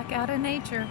back out of nature.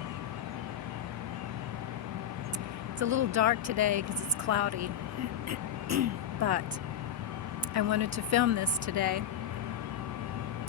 It's a little dark today because it's cloudy, but I wanted to film this today.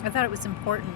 I thought it was important.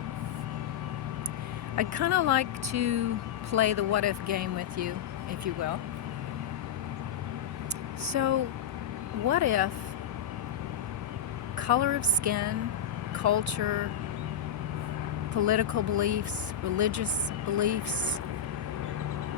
I'd kind of like to play the what if game with you, if you will. So, what if color of skin, culture, political beliefs, religious beliefs,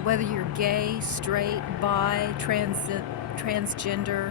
whether you're gay, straight, bi, transgender,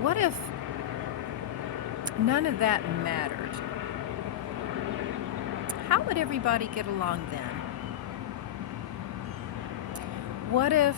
what if none of that mattered? How would everybody get along then? What if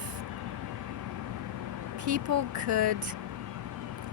people could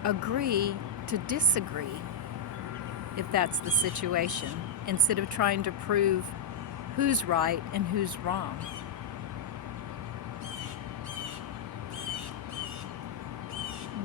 agree to disagree, if that's the situation, instead of trying to prove who's right and who's wrong?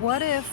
What if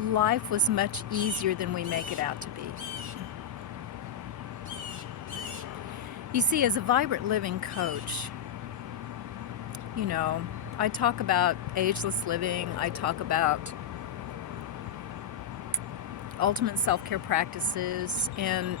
life was much easier than we make it out to be? You see, as a Vibrant Living coach, I talk about ageless living, I talk about ultimate self-care practices and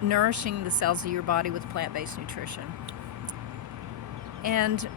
nourishing the cells of your body with plant-based nutrition. And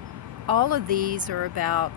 all of these are about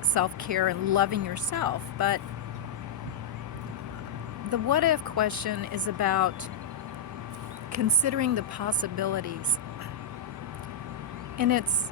self-care and loving yourself. But the what if question is about considering the possibilities. And it's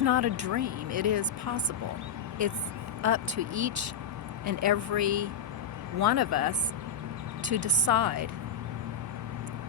not a dream, it is possible. It's up to each and every one of us to decide.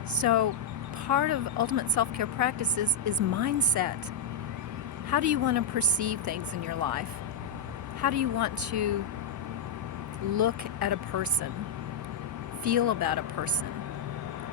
So part of ultimate self-care practices is mindset. How do you want to perceive things in your life? How do you want to look at a person, feel about a person?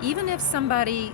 Even if somebody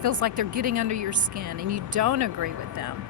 feels like they're getting under your skin and you don't agree with them,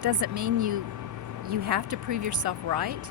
doesn't mean you have to prove yourself right.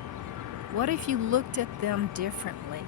What if you looked at them differently?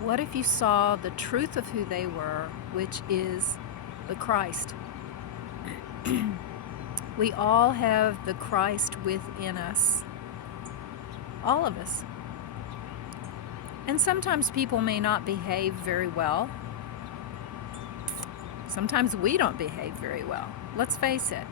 What if you saw the truth of who they were, which is the Christ? We all have the Christ within us. All of us. And sometimes people may not behave very well. Sometimes we don't behave very well. Let's face it.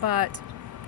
But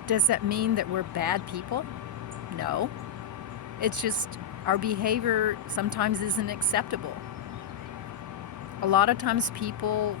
does that mean that we're bad people? No. It's just our behavior sometimes isn't acceptable. A lot of times people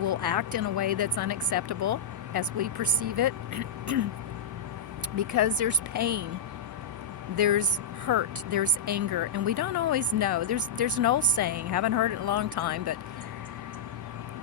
will act in a way that's unacceptable as we perceive it because there's pain, there's hurt, there's anger, and we don't always know. There's an old saying, haven't heard it in a long time, but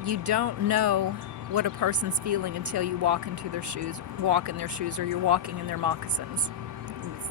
you don't know what a person's feeling until you walk in their shoes, or you're walking in their moccasins.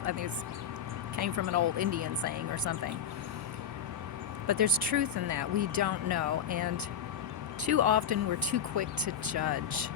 I think it came from an old Indian saying or something. But there's truth in that. We don't know, and too often we're too quick to judge.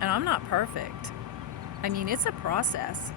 And I'm not perfect. I mean, it's a process.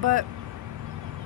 But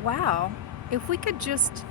wow, if we could just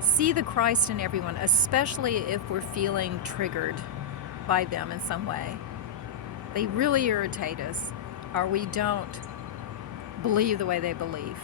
see the Christ in everyone, especially if we're feeling triggered by them in some way. They really irritate us, or we don't believe the way they believe.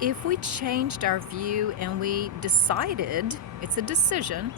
If we changed our view and we decided, it's a decision,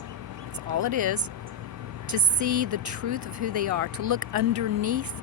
that's all it is, to see the truth of who they are, to look underneath,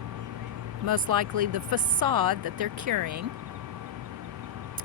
most likely, the facade that they're carrying,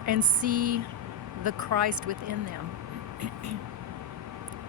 and see the Christ within them,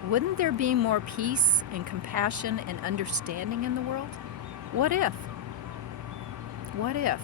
wouldn't there be more peace and compassion and understanding in the world? What if? What if?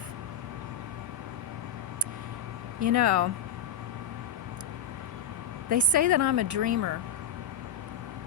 They say that I'm a dreamer,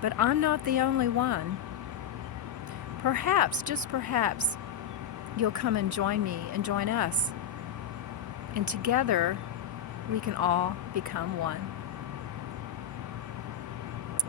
but I'm not the only one. Perhaps, just perhaps, you'll come and join me and join us. And together, we can all become one.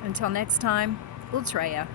Until next time, Ultreya.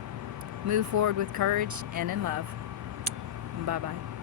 Move forward with courage and in love. Bye-bye.